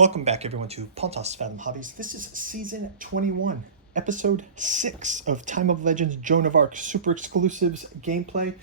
Welcome back, everyone, to Pontos Fathom Hobbies. This is Season 21, Episode 6 of Time of Legends Joan of Arc Super Exclusives gameplay.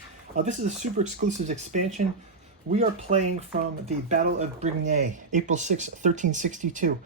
This is a Super Exclusives expansion. We are playing from the Battle of Brignais, April 6, 1362.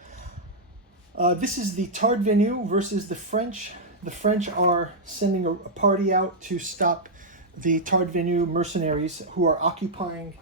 This is the Tardvenu versus the French. The French are sending a party out to stop the Tardvenu mercenaries who are occupying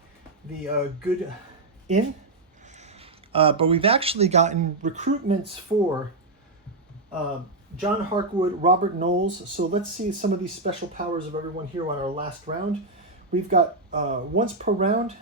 the Good Inn. But we've actually gotten recruitments for John Harkwood, Robert Knowles. So let's see some of these special powers of everyone here on our last round. We've got once per round,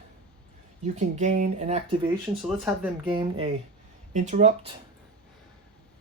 you can gain an activation. So let's have them gain a interrupt.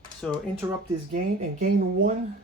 So interrupt is gained and gain 1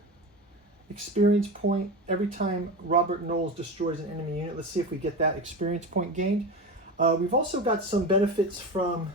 experience point every time Robert Knowles destroys an enemy unit. Let's see if we get that experience point gained. We've also got some benefits from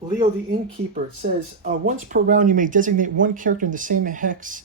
Leo the Innkeeper. It says, once per round you may designate 1 character in the same hex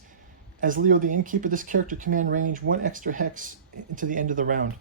as Leo the Innkeeper. This character command range 1 extra hex into the end of the round.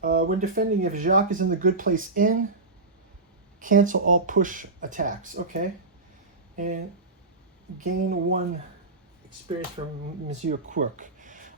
When defending, if Jacques is in the good place in, cancel all push attacks. Okay. And gain 1 experience from Monsieur Quirk.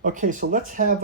Okay, so let's have...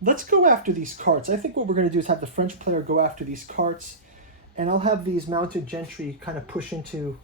let's go after these carts. I think what we're going to do is have the French player go after these carts, and I'll have these mounted gentry kind of push into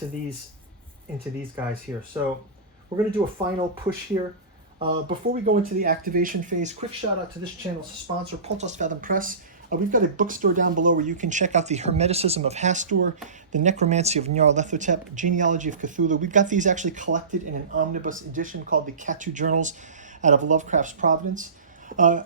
these guys here. So we're going to do a final push here. Before we go into the activation phase, quick shout out to this channel's sponsor, Pontos Fathom Press. We've got a bookstore down below where you can check out the Hermeticism of Hastur, the Necromancy of Nyarlathotep, Genealogy of Cthulhu. We've got these actually collected in an omnibus edition called the Catu Journals out of Lovecraft's Providence.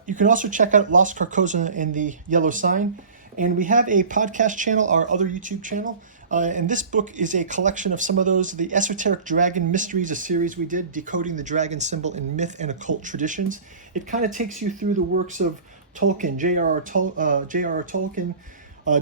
You can also check out Lost Carcosa in the Yellow Sign. And we have a podcast channel, our other YouTube channel. And this book is a collection of some of those. The Esoteric Dragon Mysteries, a series we did, decoding the dragon symbol in myth and occult traditions. It kind of takes you through the works of Tolkien, J.R.R. Tolkien,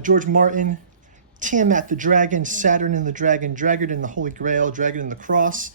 George Martin, Tiamat the Dragon, Saturn and the Dragon, Dragon and the Holy Grail, Dragon and the Cross.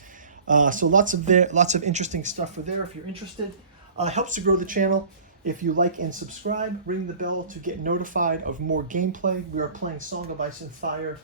So lots of interesting stuff for there if you're interested. Helps to grow the channel. If you like and subscribe, ring the bell to get notified of more gameplay. We are playing Song of Ice and Fire,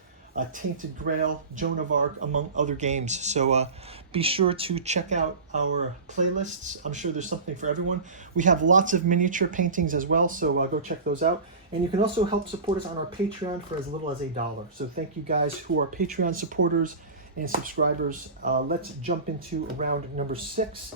Tainted Grail, Joan of Arc, among other games. So be sure to check out our playlists. I'm sure there's something for everyone. We have lots of miniature paintings as well, so go check those out. And you can also help support us on our Patreon for as little as $1. So thank you guys who are Patreon supporters and subscribers. Let's jump into round number 6.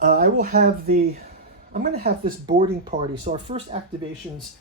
I'm going to have this boarding party. So our first activations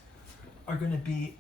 are going to be,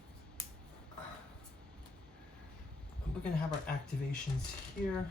we're going to have our activations here.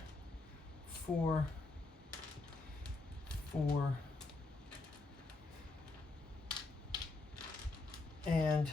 4. And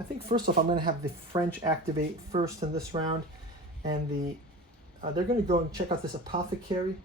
I think first off, I'm going to have the French activate first in this round. And they're going to go and check out this Apothecary.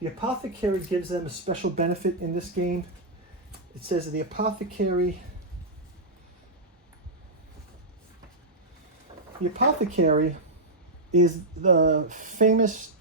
The Apothecary gives them a special benefit in this game. It says the Apothecary is the famous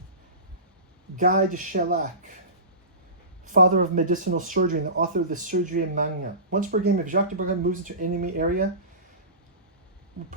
Guy de Chelac, father of medicinal surgery and the author of the Surgery Magna. Once per game, if Jacques de Brignais moves into enemy area,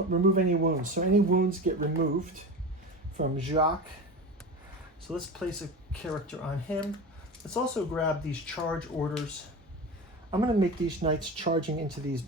remove any wounds. So any wounds get removed from Jacques. So let's place a character on him. Let's also grab these charge orders. I'm going to make these knights charging into these,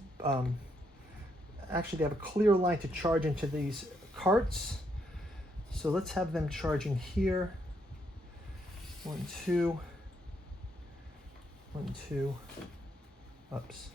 actually they have a clear line to charge into these carts. So let's have them charging here. 1, 2. 1, 2. Oops.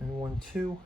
And 1, 2.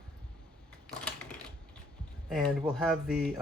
And we'll have the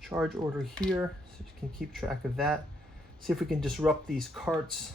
charge order here, so you can keep track of that. See if we can disrupt these carts.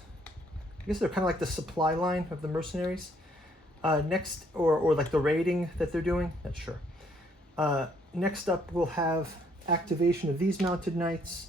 I guess they're kind of like the supply line of the mercenaries. Next, or like the raiding that they're doing, not sure. Next up, we'll have activation of these mounted knights.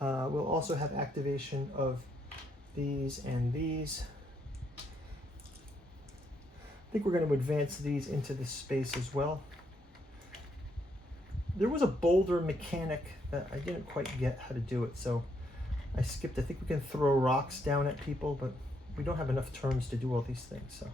We'll also have activation of these and these. think we're going to advance these into this space as well. There was a boulder mechanic that I didn't quite get how to do it, so I skipped. I think we can throw rocks down at people, but we don't have enough turns to do all these things, so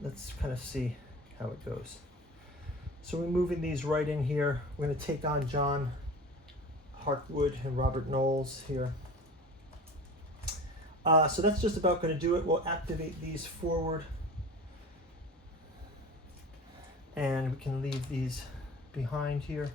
let's kind of see how it goes. So we're moving these right in here. We're going to take on John Harkwood and Robert Knowles here. So that's just about going to do it. We'll activate these forward, and we can leave these behind here.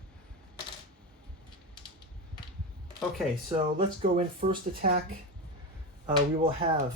Okay, so let's go in. First attack. We will have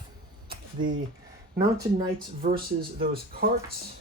the Mounted Knights versus those carts.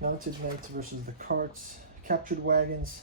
Mounted Knights versus the carts. Captured wagons.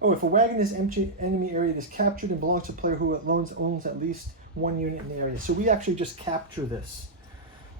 Oh, if a wagon is empty, enemy area, it is captured and belongs to a player who owns at least one unit in the area. So we actually just capture this.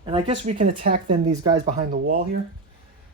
And I guess we can attack then these guys behind the wall here.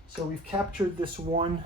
So we've captured this one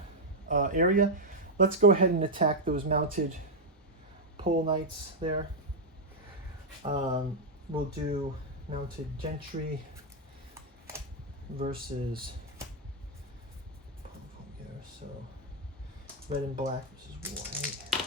area. Let's go ahead and attack those mounted pole knights there. We'll do mounted gentry versus so red and black versus white.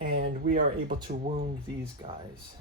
And we are able to wound these guys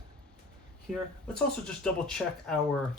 here. Let's also just double check our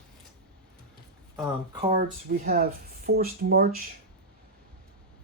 cards. We have forced march.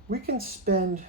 We can spend,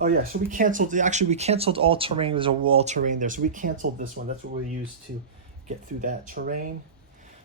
oh yeah, so we canceled, actually we canceled all terrain. There's a wall terrain there, so we canceled this one. That's what we used to get through that terrain.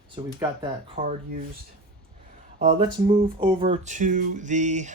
So we've got that card used. Let's move over to the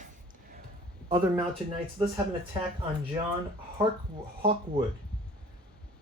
other mounted knights. Let's have an attack on John Hawkwood.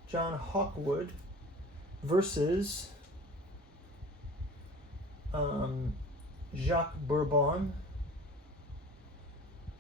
John Hawkwood versus Jacques Bourbon.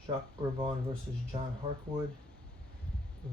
Jacques Bourbon versus John Harkwood.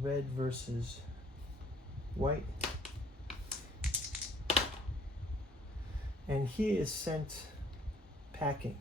Red versus white. And he is sent packing.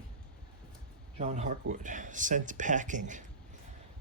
John Harkwood sent packing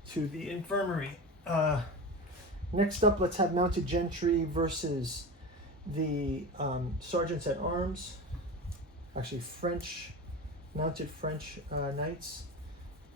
to the infirmary. Next up, let's have mounted gentry versus the sergeants at arms. Actually, mounted French knights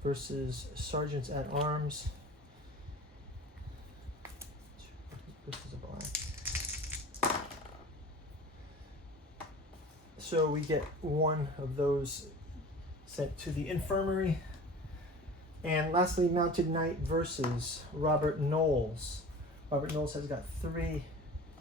versus sergeants at arms. This is a black. So we get one of those sent to the infirmary. And lastly, mounted knight versus Robert Knowles. Robert Knowles has got 3.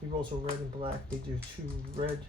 He rolls a red and black. They do 2 red.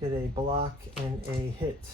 Get a block and a hit.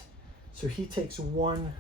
So he takes 1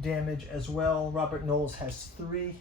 damage as well. Robert Knowles has 3.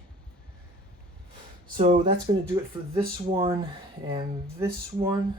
So that's going to do it for this one and this one.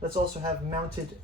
Let's also have mounted,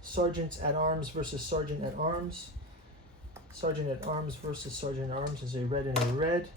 sergeants at arms versus sergeant at arms. Sergeant at arms versus sergeant at arms is a red and a red.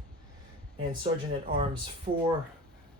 And sergeant at arms 4,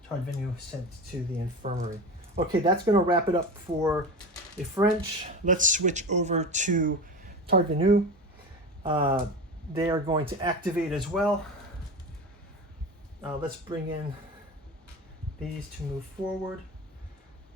Tardvenu sent to the infirmary. Okay, that's going to wrap it up for the French. Let's switch over to Tardvenu. They are going to activate as well. Let's bring in these to move forward.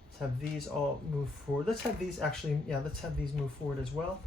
Let's have these all move forward. Let's have these actually, let's have these move forward as well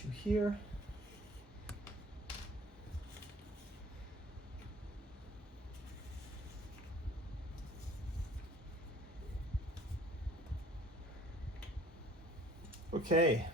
to here. Okay.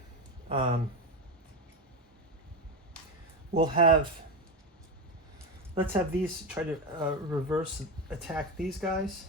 Let's have these try to reverse attack these guys.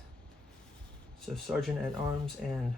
So sergeant at arms and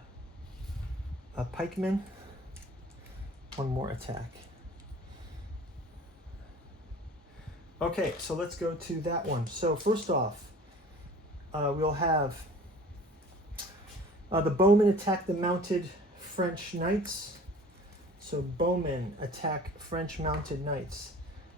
a pikeman. 1 more attack. Okay, so let's go to that one. So first off, we'll have the bowmen attack the mounted French knights. So bowmen attack French mounted knights.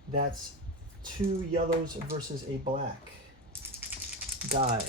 That's 2 yellows versus a black die.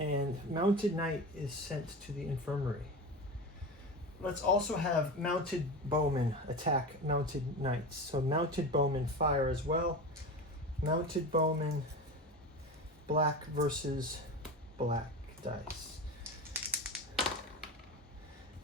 And mounted knight is sent to the infirmary. let's also have mounted bowmen attack mounted knights. So mounted bowmen fire as well. Mounted bowmen, black versus black dice.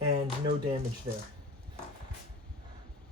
And no damage there.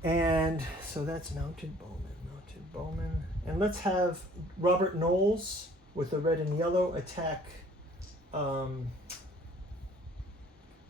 And so that's mounted bowman. And let's have Robert Knowles with the red and yellow attack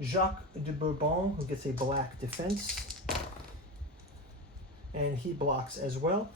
Jacques de Bourbon, who gets a black defense. And he blocks as well.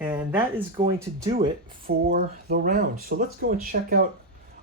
And that is going to do it for the round. So let's go and check out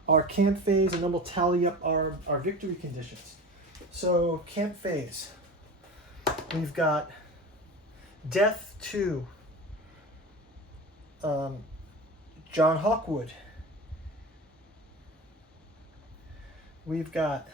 our camp phase, and then we'll tally up our victory conditions. So camp phase, we've got death to John Hawkwood. We've got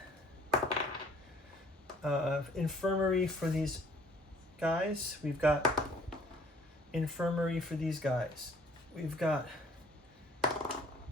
infirmary for these guys. We've got infirmary for these guys. We've got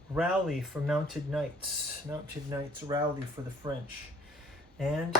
rally for mounted knights. Mounted knights rally for the French. And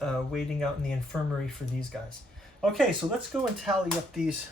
waiting out in the infirmary for these guys. Okay, so let's go and tally up these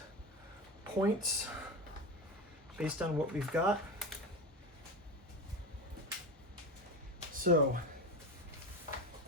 points based on what we've got. So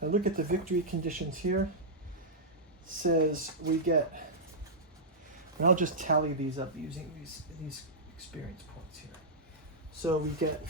I look at the victory conditions here. It says we get, and I'll just tally these up using these experience points here. So we get,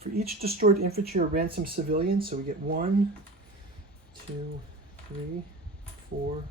for each destroyed infantry or ransomed civilian, so we get 1, 2, 3, 4,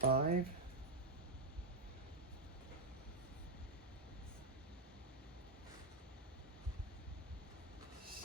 5,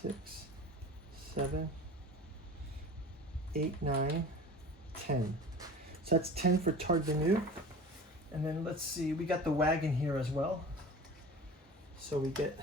6, 7, 8, 9, 10. So that's 10 for Tardvenu. And then let's see, we got the wagon here as well. So we get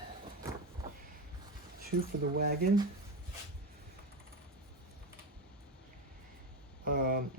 2 for the wagon.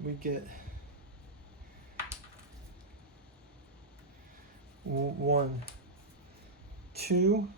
We get 1, 2,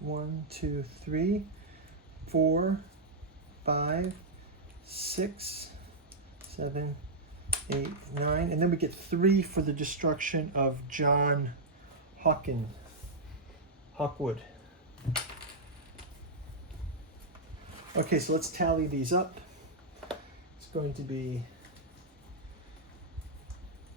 1, 2, 3, 4, 5, 6, 7, 8, 9, and then we get 3 for the destruction of John Hawkwood. Okay, so let's tally these up. It's going to be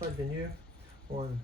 Tardvenu, 1,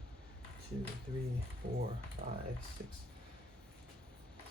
2, 3, 4, 5, 6,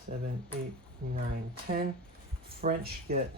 7, 8, 9, 10. French get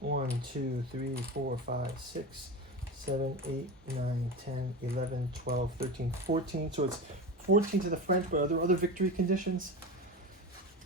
1, 2, 3, 4, 5, 6, 7, 8, 9, 10, 11, 12, 13, 14. So it's 14 to the French, but are there other victory conditions?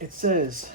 It says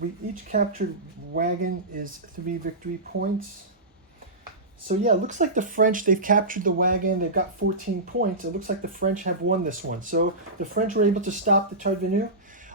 we each captured wagon is 3 victory points. So yeah, it looks like the French, they've captured the wagon, they've got 14 points. It looks like the French have won this one. So the French were able to stop the Tardvenu.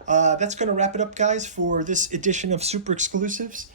That's going to wrap it up, guys, for this edition of Super Exclusives.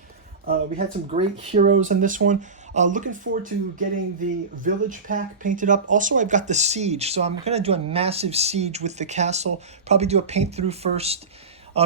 We had some great heroes in this one. Looking forward to getting the village pack painted up. Also, I've got the siege, so I'm going to do a massive siege with the castle. Probably do a paint through first.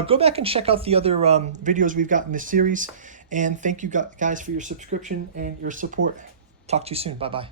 Go back and check out the other videos we've got in this series. And thank you guys for your subscription and your support. Talk to you soon. Bye-bye.